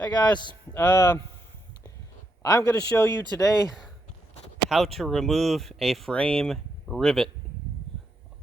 Hey guys, I'm going to show you today how to remove a frame rivet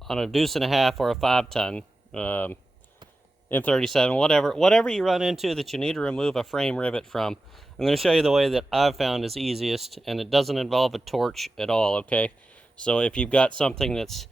on a deuce and a half or a 5-ton M37, whatever you run into that you need to remove a frame rivet from. I'm going to show you the way that I've found is easiest, and it doesn't involve a torch at all, okay? So if you've got something that's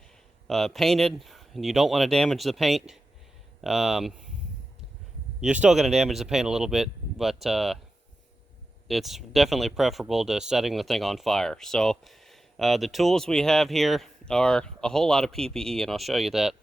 painted and you don't want to damage the paint, you're still going to damage the paint a little bit, but it's definitely preferable to setting the thing on fire. So the tools we have here are a whole lot of PPE, and I'll show you that.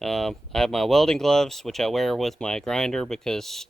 I have my welding gloves, which I wear with my grinder, because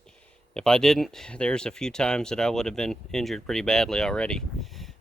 if I didn't, there's a few times that I would have been injured pretty badly already,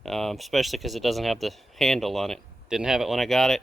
especially because it doesn't have the handle on it. Didn't have it when I got it,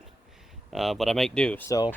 but I make do. So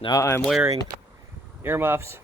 now I'm wearing earmuffs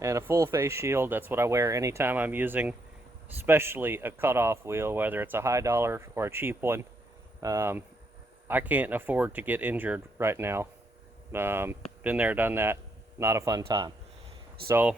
and a full face shield. That's what I wear anytime I'm using, especially a cutoff wheel, whether it's a high dollar or a cheap one. I can't afford to get injured right now. Been there, done that, not a fun time. So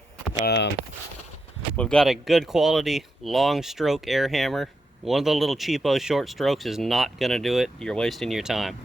we've got a good quality long stroke air hammer. One of the little cheapo short strokes is not going to do it. You're wasting your time.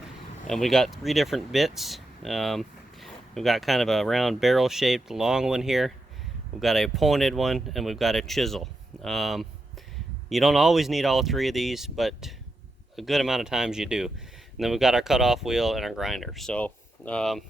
And we got 3 different bits. We've got kind of a round barrel shaped long one here. We've got a pointed one, and we've got a chisel. You don't always need all 3 of these, but a good amount of times you do. And then we've got our cutoff wheel and our grinder. So let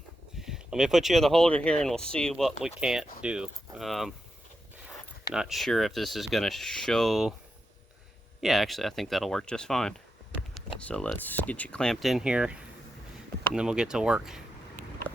me put you in the holder here and we'll see what we can't do. Not sure if this is going to show. Yeah, actually I think that'll work just fine. So let's get you clamped in here and then we'll get to work.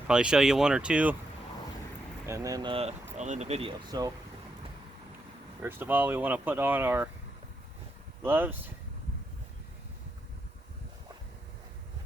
Probably show you 1 or 2 and then I'll end the video. So first of all, we want to put on our gloves.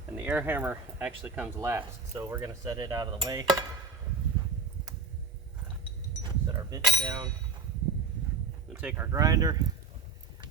And the air hammer actually comes last, so we're going to set it out of the way. Set our bits down. We'll take our grinder.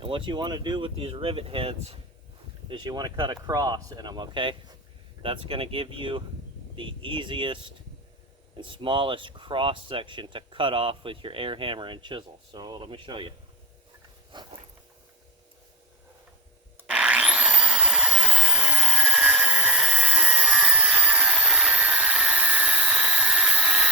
And what you want to do with these rivet heads is you want to cut across in them, okay? That's going to give you the easiest and smallest cross section to cut off with your air hammer and chisel. So let me show you.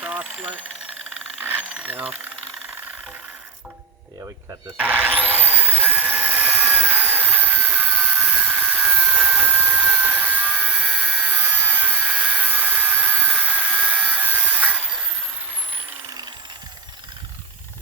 Cross slit. Now, yeah, we can cut this out.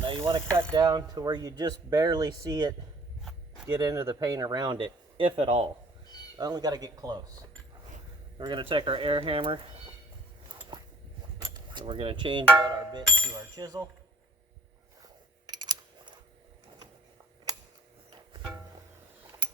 Now you want to cut down to where you just barely see it get into the paint around it, if at all. I only got to get close. We're going to take our air hammer. And we're going to change out our bit to our chisel.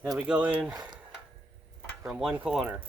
And we go in from one corner.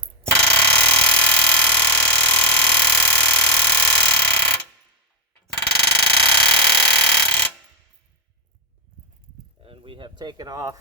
And we have taken off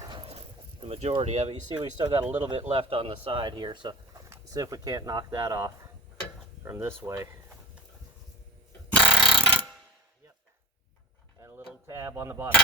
the majority of it. You see we still got a little bit left on the side here, so let's see if we can't knock that off from this way. A little tab on the bottom.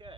Okay.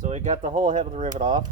So we got the whole head of the rivet off.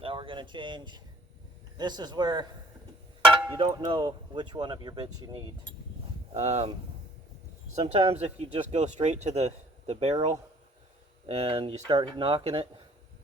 Now we're going to change. This is where you don't know which one of your bits you need. Sometimes if you just go straight to the barrel and you start knocking it,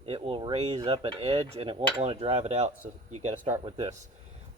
it will raise up an edge and it won't want to drive it out, so you got to start with this.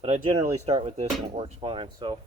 But I generally start with this and it works fine, so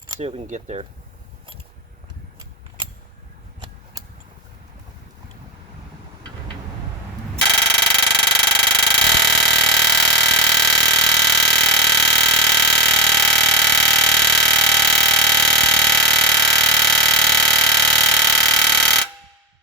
let's see what we can get there.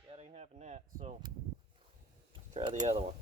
Yeah, it ain't having that, so try the other one.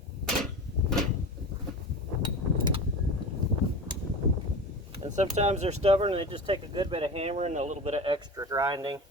And sometimes they're stubborn and they just take a good bit of hammering and a little bit of extra grinding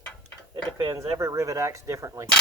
It depends. Every rivet acts differently. This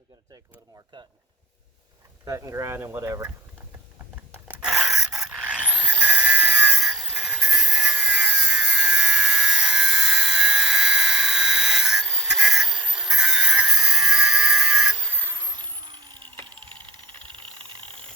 is going to take a little more cutting. Cut and grind and whatever.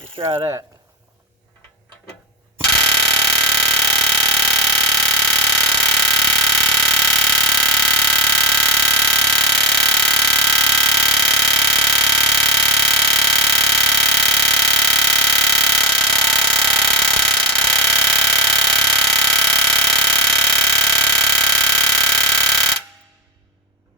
Let's try that.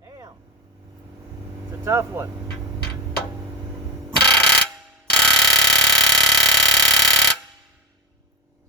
Damn. It's a tough one.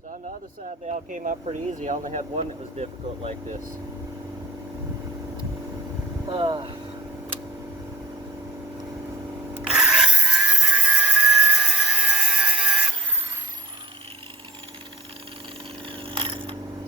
So on the other side, they all came out pretty easy. I only had one that was difficult like this.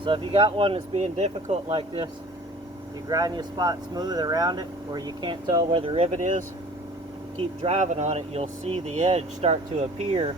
So if you got one that's being difficult like this, you grind your spot smooth around it, or you can't tell where the rivet is, keep driving on it, you'll see the edge start to appear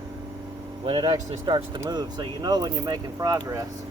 when it actually starts to move, so you know when you're making progress.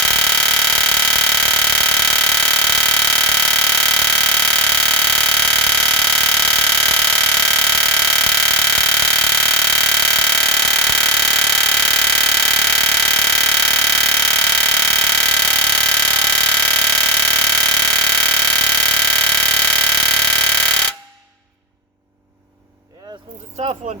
This one's a tough one.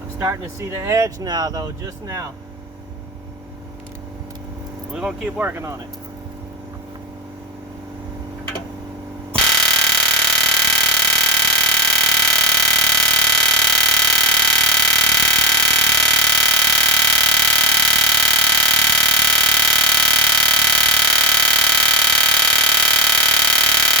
I'm starting to see the edge now though, just now. We're gonna keep working on it.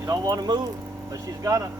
She don't want to move, but she's gonna.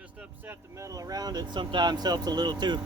Just upset the metal around it sometimes helps a little too.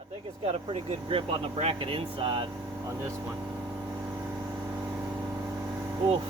I think it's got a pretty good grip on the bracket inside on this one. Oof,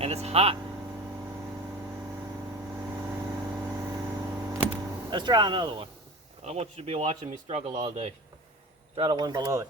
and it's hot. Let's try another one. I don't want you to be watching me struggle all day. Let's try the one below it.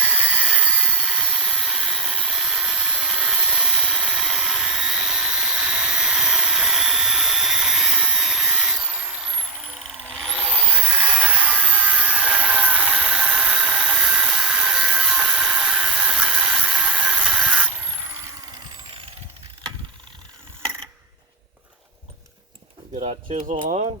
Get our chisel on.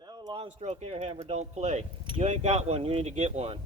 That long stroke air hammer don't play. You ain't got one, you need to get one.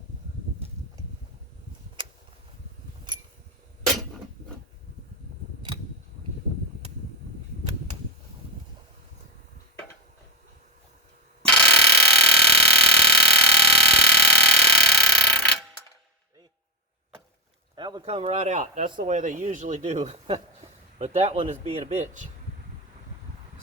come right out. That's the way they usually do. But that one is being a bitch.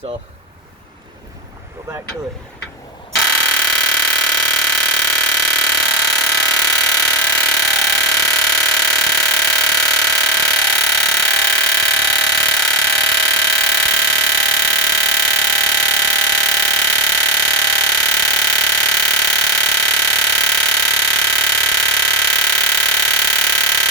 So, go back to it.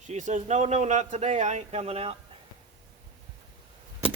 She says, no, not today. I ain't coming out. See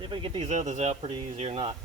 if we can get these others out pretty easy or not.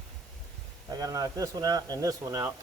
I gotta knock this one out and this one out.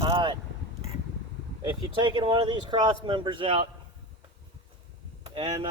Alright, if you're taking one of these cross members out and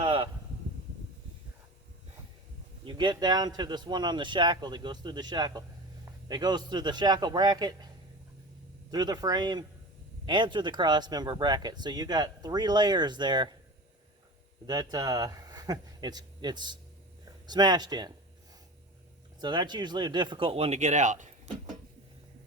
you get down to this one on the shackle that goes through the shackle, it goes through the shackle bracket, through the frame, and through the cross member bracket. So you got 3 layers there that it's smashed in. So that's usually a difficult one to get out.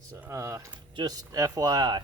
So just FYI.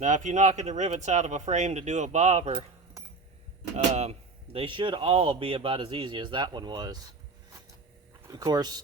Now if you're knocking the rivets out of a frame to do a bobber, they should all be about as easy as that one was. Of course,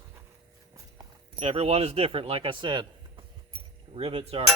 everyone is different, like I said. Rivets are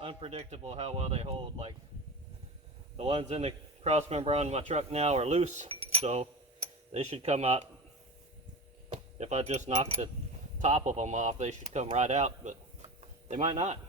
unpredictable how well they hold. Like the ones in the cross member on my truck now are loose, so they should come out. If I just knock the top of them off, they should come right out, but they might not.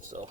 So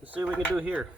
let's see what we can do here.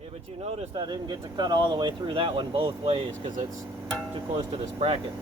Yeah, but you noticed I didn't get to cut all the way through that one both ways because it's too close to this bracket.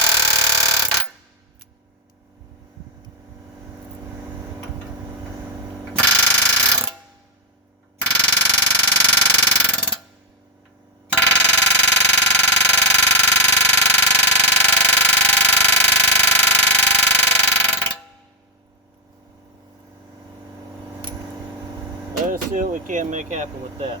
Let's see what we can make happen with that.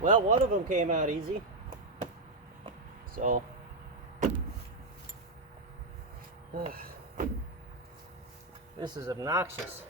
Well, one of them came out easy. So, this is obnoxious.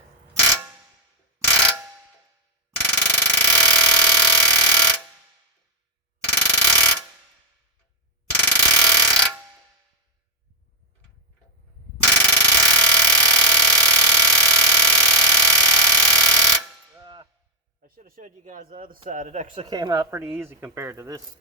I should have showed you guys the other side. It actually came out pretty easy compared to this.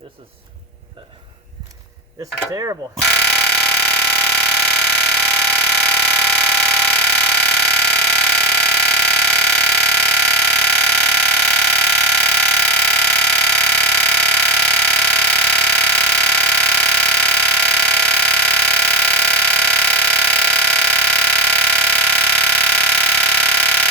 This is terrible.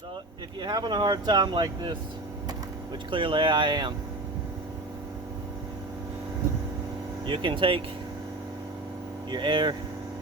So if you're having a hard time like this, which clearly I am, you can take your air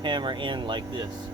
hammer in like this.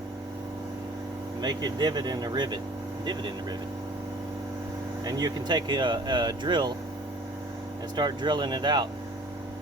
Make your divot in the rivet. And you can take a drill and start drilling it out.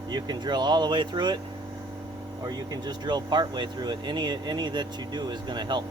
You can drill all the way through it, or you can just drill part way through it. Any that you do is going to help.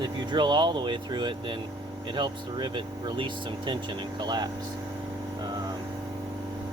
If you drill all the way through it, then it helps the rivet release some tension and collapse.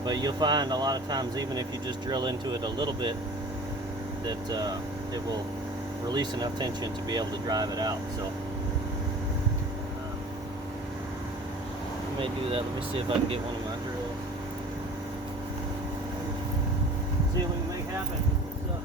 But you'll find a lot of times, even if you just drill into it a little bit, that it will release enough tension to be able to drive it out. So I may do that. Let me see if I can get one of my drills. See what we can make happen with this stuff.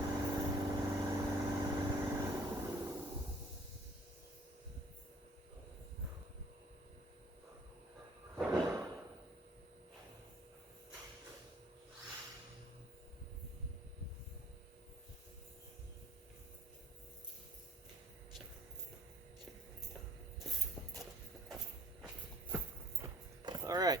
All right,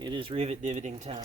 it is rivet divoting time.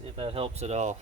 See if that helps at all.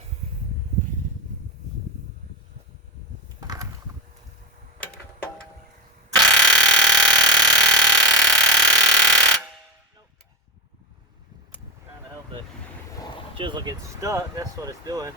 The chisel gets stuck, that's what it's doing.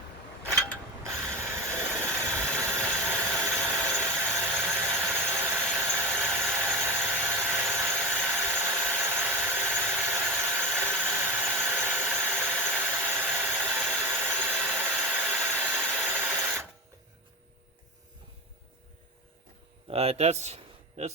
Alright, that's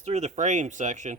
through the frame section.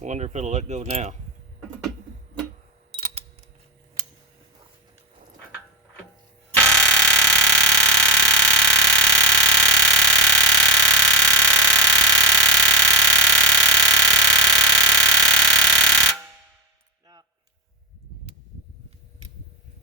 Wonder if it'll let go now.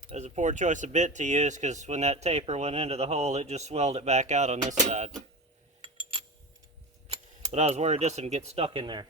That was a poor choice of bit to use, because when that taper went into the hole, it just swelled it back out on this side. But I was worried this would get stuck in there.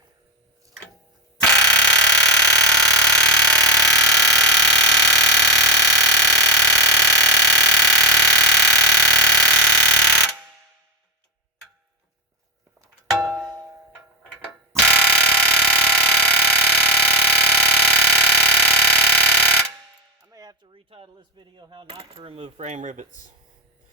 Retitle this video how not to remove frame rivets.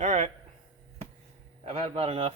Alright, I've had about enough.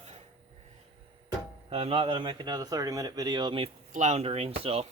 I'm not going to make another 30-minute video of me floundering, so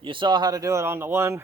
you saw how to do it on the one.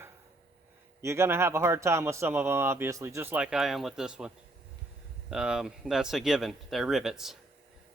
You're going to have a hard time with some of them, obviously, just like I am with this one. That's a given. They're rivets.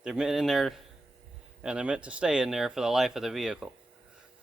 They're meant in there, and they're meant to stay in there for the life of the vehicle.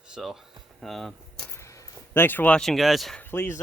So thanks for watching, guys. Please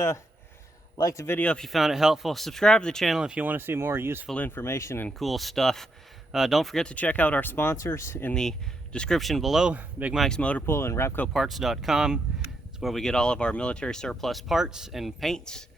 like the video if you found it helpful. Subscribe to the channel if you want to see more useful information and cool stuff. Don't forget to check out our sponsors in the description below. Big Mike's Motor Pool and RapcoParts.com. It's where we get all of our military surplus parts and paints.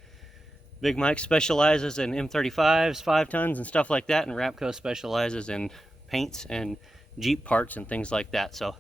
Big Mike specializes in M35s, 5 tons and stuff like that, and Rapco specializes in paints and Jeep parts and things like that. So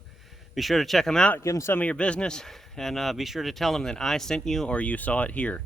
be sure to check them out, give them some of your business, and be sure to tell them that I sent you or you saw it here.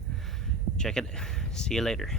Check it. See you later.